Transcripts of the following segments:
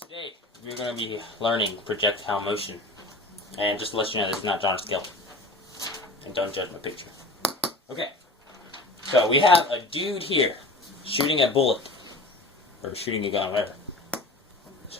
Today, we're going to be learning projectile motion. And just to let you know, this is not John's skill. And don't judge my picture. Okay, so we have a dude here shooting a bullet. Or shooting a gun, whatever.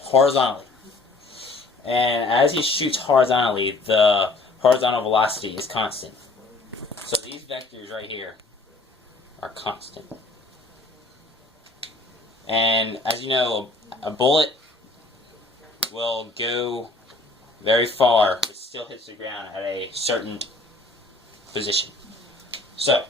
Horizontally. And as he shoots horizontally, the horizontal velocity is constant. So these vectors right here are constant. And as you know, a bullet will go very far, but still hits the ground at a certain position. So,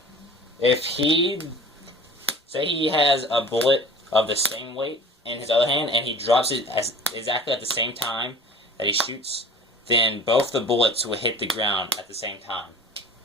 if say he has a bullet of the same weight in his other hand, and he drops it exactly at the same time that he shoots, then both the bullets will hit the ground at the same time.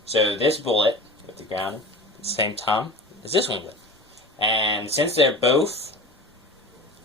So this bullet hit the ground at the same time as this one would. And since they're both,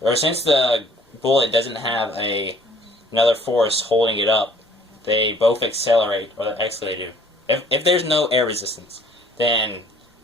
or since the bullet doesn't have another force holding it up, they both accelerate, or accelerate. If there's no air resistance, then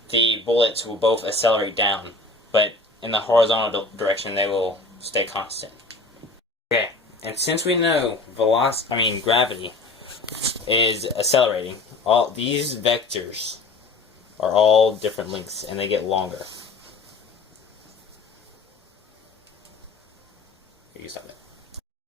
the bullets will both accelerate down, but in the horizontal direction they will stay constant. Okay, and since we know gravity is accelerating, all these vectors are all different lengths, and they get longer.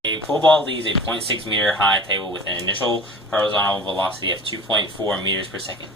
A pool ball leaves a 0.6 meter high table with an initial horizontal velocity of 2.4 meters per second.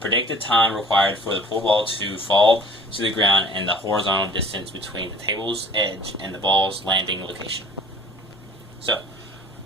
Predict the time required for the pool ball to fall to the ground and the horizontal distance between the table's edge and the ball's landing location. So,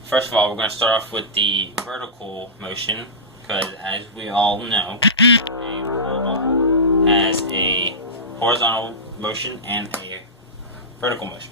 first of all, we're going to start off with the vertical motion, because as we all know, a pool ball has a horizontal motion and a vertical motion.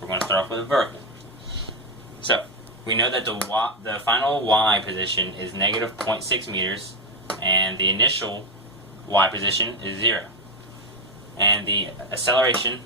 We're going to start off with the vertical. So, we know that the final y position is negative 0.6 meters, and the initial y position is 0. And the acceleration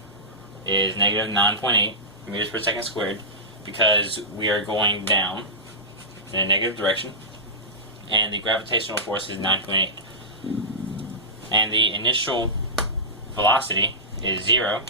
is negative 9.8 meters per second squared, because we are going down in a negative direction, and the gravitational force is 9.8. And the initial velocity is 0.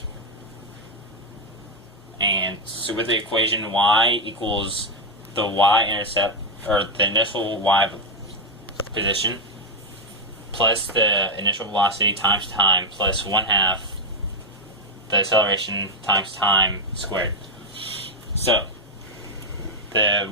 And so with the equation y equals the y-intercept, or the initial y position, plus the initial velocity times time, plus 1/2 the acceleration times time squared. So, the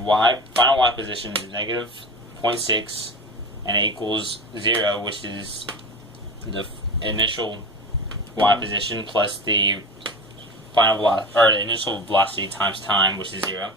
final y position is negative 0.6, and it equals 0, which is the initial y position, plus the final velocity, or the initial velocity times time, which is 0,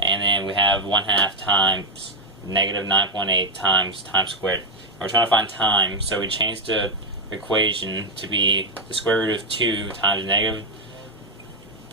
and then we have 1/2 times negative 9.8 times time squared. And we're trying to find time, so we changed the equation to be the square root of 2 times negative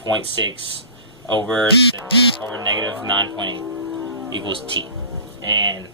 0.6 over negative 9.8 equals t, and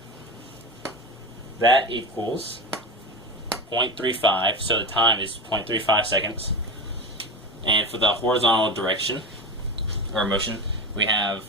that equals 0.35. So the time is 0.35 seconds. And for the horizontal direction, or motion, we have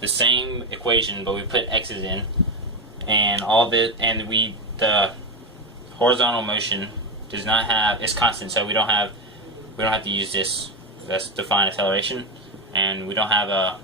the same equation, but we put x's in, and the horizontal motion does not have, it's constant, so we don't have to use this. That's define acceleration, and we don't have a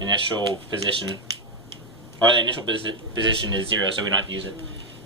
initial position, or the initial position is 0, so we don't have to use it.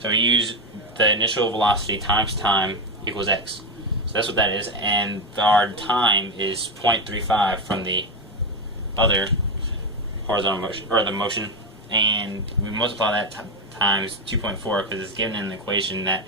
So we use the initial velocity times time equals x. So that's what that is, and our time is 0.35 from the other horizontal motion, or the motion, and we multiply that times 2.4, because it's given in the equation that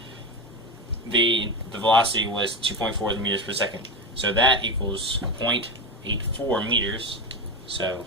the velocity was 2.4 meters per second. So that equals 0.84 meters. So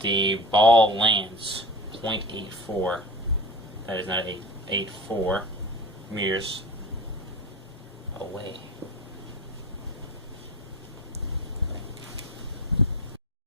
the ball lands 0.84. That is not 84 meters away.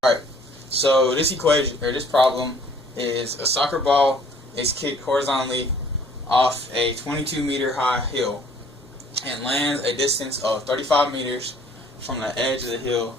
Alright, so this equation, or this problem, is a soccer ball is kicked horizontally off a 22 meter high hill and lands a distance of 35 meters from the edge of the hill.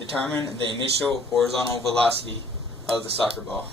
Determine the initial horizontal velocity of the soccer ball.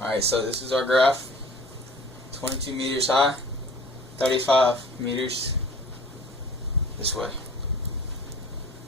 Alright, so this is our graph. 22 meters high, 35 meters this way.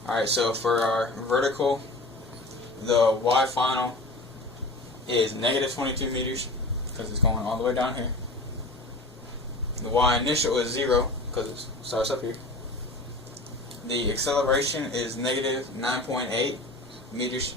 Alright, so for our vertical the y final is negative 22 meters because it's going all the way down here. The y initial is 0 because it starts up here. The acceleration is negative 9.8 meters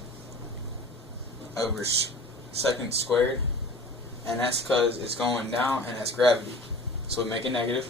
over second squared, and that's because it's going down and that's gravity, so we make it negative.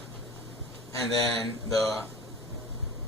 And then the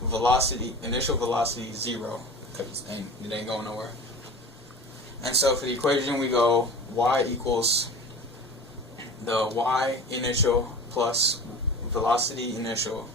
velocity, initial velocity is 0 because it ain't going nowhere. And so for the equation we go y equals the y initial plus velocity initial,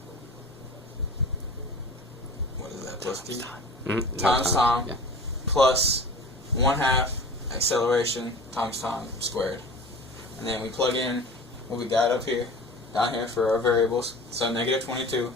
what is that, plus t? Times time, yeah. Plus 1/2 acceleration times time squared. And then we plug in what we got up here, down here for our variables. So negative 22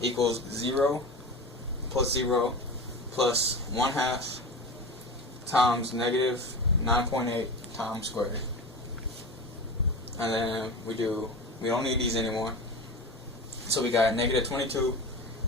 equals 0 plus 0 plus 1/2 times negative 9.8 times squared. And then we don't need these anymore. So we got negative 22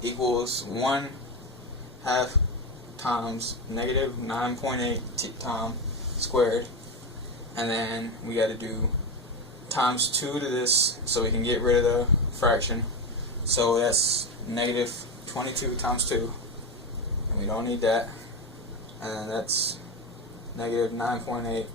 equals 1/2 times negative 9.8 time squared. And then we got to do times 2 to this so we can get rid of the fraction. So that's negative 22 times 2. And we don't need that. And then that's negative 9.8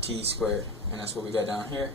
t squared. And that's what we got down here.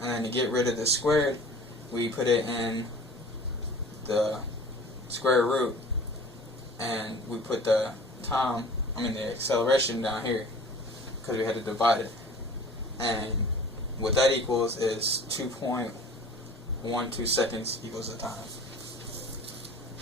And then to get rid of the squared, we put it in the square root. And we put the the acceleration down here because we had to divide it. And what that equals is 2.12 seconds equals the time.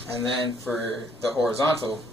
And then for the horizontal,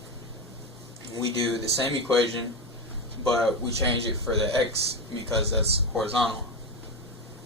we do the same equation, but we change it for the x because that's horizontal.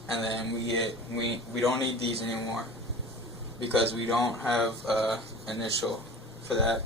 And then we don't need these anymore because we don't have initial for that,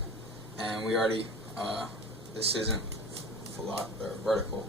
and we already this isn't vertical.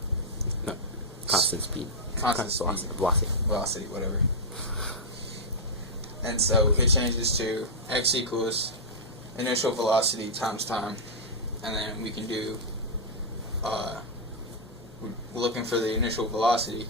No, constant speed. Constant speed. Velocity, whatever. And so we could change this to x equals initial velocity times time, and then we can do we're looking for the initial velocity,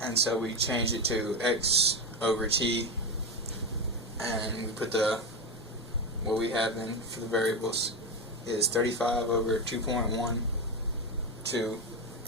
and so we change it to x over t, and we put what we have in for the variables is 35 over 2.12,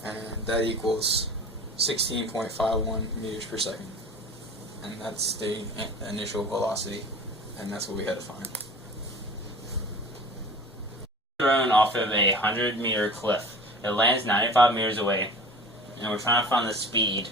and that equals 16.51 meters per second. And that's the initial velocity, and that's what we had to find. Thrown off of a 100-meter cliff. It lands 95 meters away, and we're trying to find the speed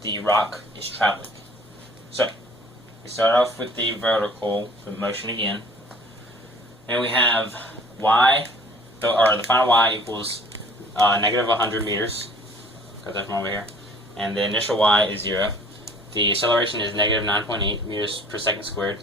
the rock is traveling. So, we start off with the vertical motion again, and we have y, the final y equals negative 100 meters, got that from over here, and the initial y is 0. The acceleration is negative 9.8 meters per second squared,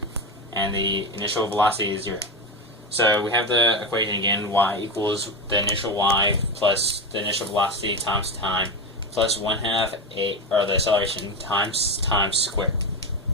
and the initial velocity is 0. So we have the equation again, y equals the initial y plus the initial velocity times time plus 1/2 the acceleration times time squared.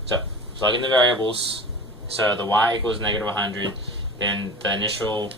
So plug in the variables. So the y equals negative 100, then the initial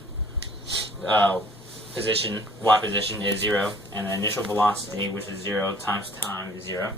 position, y position is 0, and the initial velocity, which is 0, times time is 0.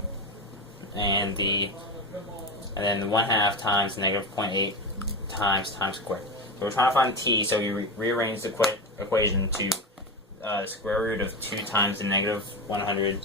And then the 1/2 times negative 0.8 times time squared. So we're trying to find t, so we rearrange the equation to square root of 2 times the negative 100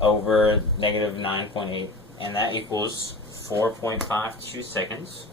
over negative 9.8, and that equals 4.52 seconds.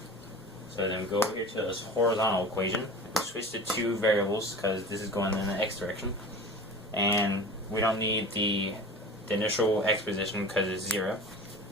So then we go over here to this horizontal equation. We switch to 2 variables because this is going in the x direction, and we don't need the initial x position because it's 0.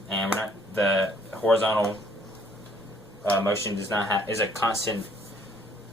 And the horizontal motion is a constant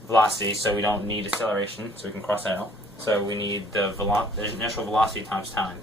velocity, so we don't need acceleration, so we can cross that out. So we need the initial velocity times time,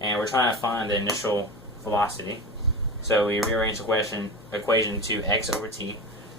and we're trying to find the initial velocity. So we rearrange the equation to x over t,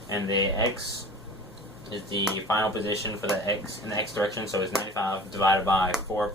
and the x is the final position for the x in the x direction, so it's 95 divided by 4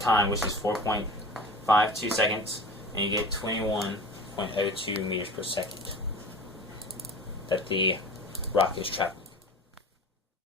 time, which is 4.52 seconds, and you get 21.02 meters per second that the rock is traveling.